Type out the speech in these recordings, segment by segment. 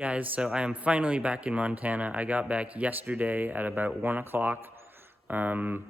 Guys, so I am finally back in Montana. I got back yesterday at about 1 o'clock in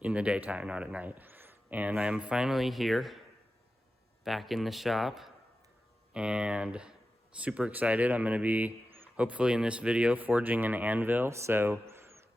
the daytime, not at night. And I am finally here, back in the shop, and super excited. I'm gonna be, hopefully in this video, forging an anvil. So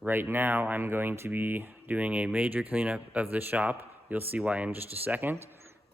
right now I'm going to be doing a major cleanup of the shop. You'll see why in just a second.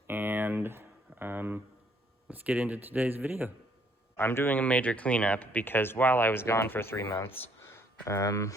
And let's get into today's video. I'm doing a major cleanup because while I was gone for 3 months, I've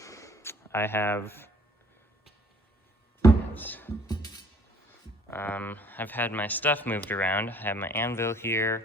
had my stuff moved around. I have my anvil here,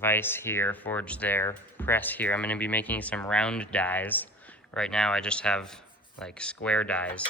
vise here, forge there, press here. I'm gonna be making some round dies. Right now I just have like square dies.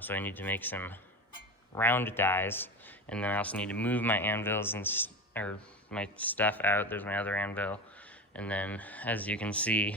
So I need to make some round dies. And then I also need to move my anvils or my stuff out. There's my other anvil. And then as you can see,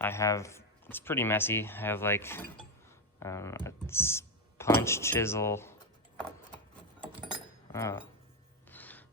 it's pretty messy. I have like a punch, chisel. Oh.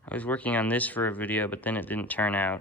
I was working on this for a video, but then it didn't turn out.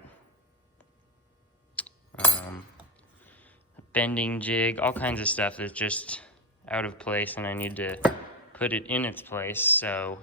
A bending jig, all kinds of stuff that's just out of place, and I need to put it in its place. So,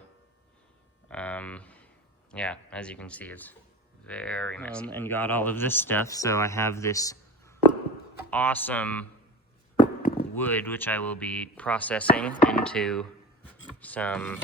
yeah, as you can see, it's very messy. And got all of this stuff, so I have this awesome wood, which I will be processing into some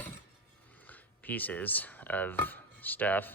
pieces of stuff,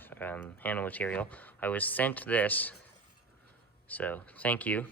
handle material. I was sent this, so thank you.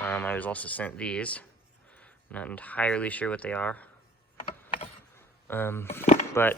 I was also sent these. Not entirely sure what they are. But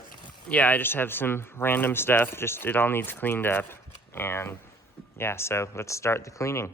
yeah, I just have some random stuff, it all needs cleaned up. And yeah, so let's start the cleaning.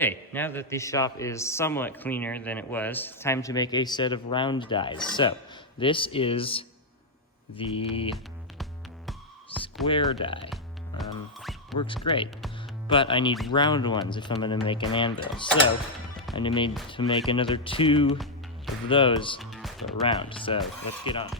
Okay, now that the shop is somewhat cleaner than it was, it's time to make a set of round dies. So, this is the square die. Works great, but I need round ones if I'm gonna make an anvil. So, I need to make another 2 of those, but round. So, let's get on.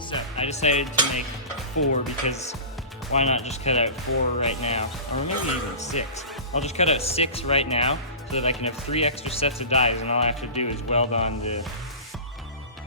So I decided to make 4 because why not just cut out 4 right now? Or maybe even 6. I'll just cut out 6 right now so that I can have 3 extra sets of dies, and all I have to do is weld on the,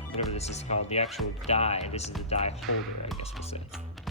whatever this is called, the actual die. This is the die holder, I guess we'll say.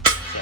So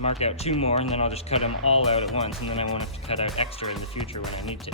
mark out 2 more, and then I'll just cut them all out at once, and then I won't have to cut out extra in the future when I need to.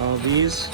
All these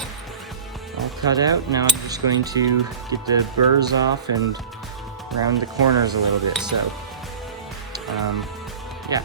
all cut out. Now I'm just going to get the burrs off and round the corners a little bit. So, yeah.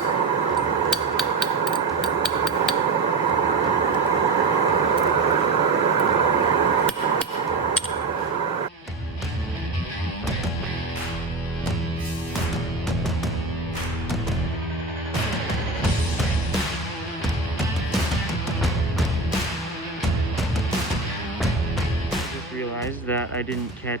That I didn't catch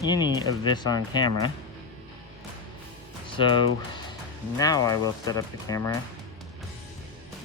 any of this on camera, so now I will set up the camera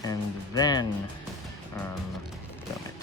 and then film it.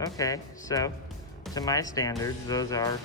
Okay, so to my standards, those are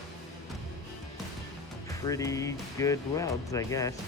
pretty good welds, I guess.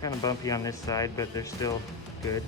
Kind of bumpy on this side, but they're still good.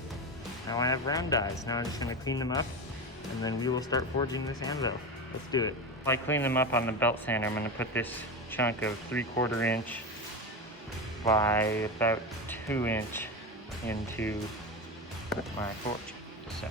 Now I have round dies. Now I'm just gonna clean them up, and then we will start forging this anvil. Let's do it. While I clean them up on the belt sander, I'm gonna put this chunk of 3/4 inch by about 2 inch into my forge. So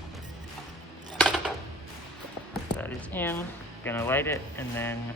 that is in. Gonna light it and then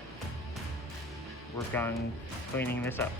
work on cleaning this up.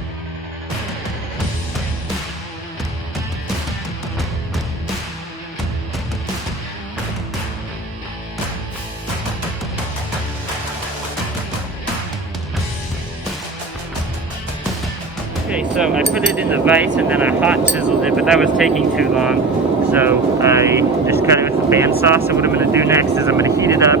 Okay, so I put it in the vise and then I hot chiseled it, but that was taking too long. So I just cut it with the bandsaw. So what I'm going to do next is I'm going to heat it up,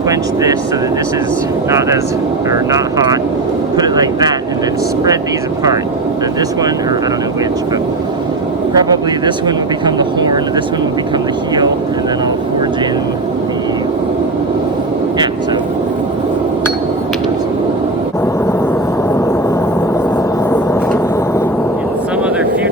quench this so that this is not hot. Put it like that, and then spread these apart. Now this one, or I don't know which, but probably this one will become the horn, this one will become the heel, and then I'll forge in the so.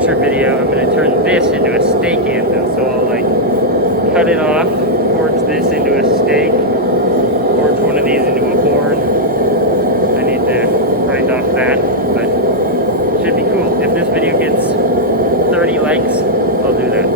Video, I'm going to turn this into a stake anvil, so I'll like cut it off, forge this into a stake, forge one of these into a horn. I need to grind off that, but it should be cool. If this video gets 30 likes, I'll do that.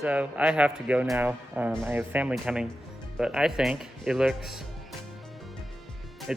So I have to go now. I have family coming, but I think it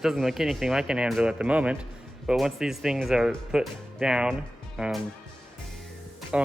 doesn't look anything like an anvil at the moment, but once these things are put down on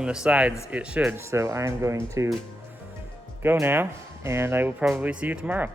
the sides, it should. So I'm going to go now, and I will probably see you tomorrow.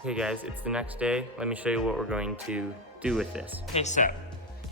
Okay guys, it's the next day. Let me show you what we're going to do with this. Okay, so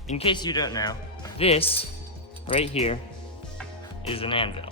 in case you don't know, this right here is an anvil.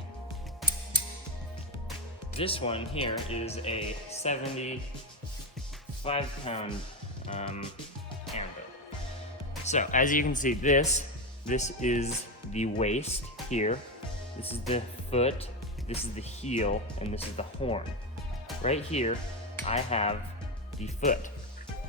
This one here is a 75-pound anvil. So as you can see, this is the waist here. This is the foot. This is the heel, and this is the horn. Right here, I have the foot,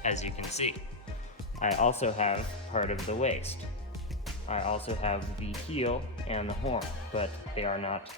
as you can see. I also have part of the waist. I also have the heel and the horn, but they are not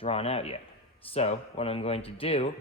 drawn out yet. So what I'm going to do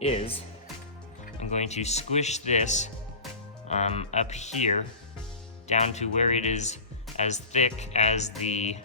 is I'm going to squish this up here down to where it is as thick as the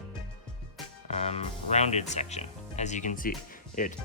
rounded section. As you can see, it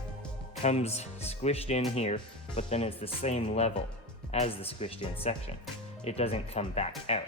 comes squished in here, but then it's the same level as the squished in section. It doesn't come back out.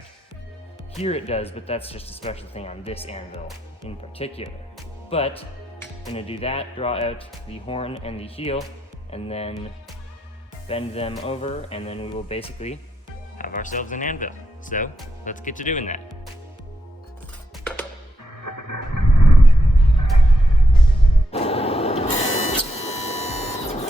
Here it does, but that's just a special thing on this anvil in particular. But I'm gonna do that, draw out the horn and the heel, and then bend them over, and then we will basically have ourselves an anvil. So let's get to doing that.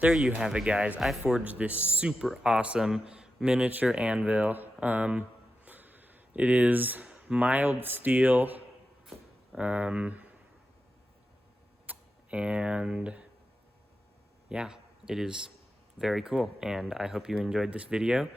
there you have it, guys. I forged this super awesome miniature anvil. It is mild steel, and yeah, it is very cool. And I hope you enjoyed this video,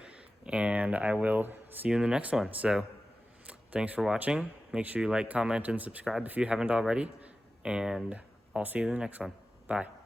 and I will see you in the next one. So thanks for watching. Make sure you like, comment, and subscribe if you haven't already, and I'll see you in the next one. Bye.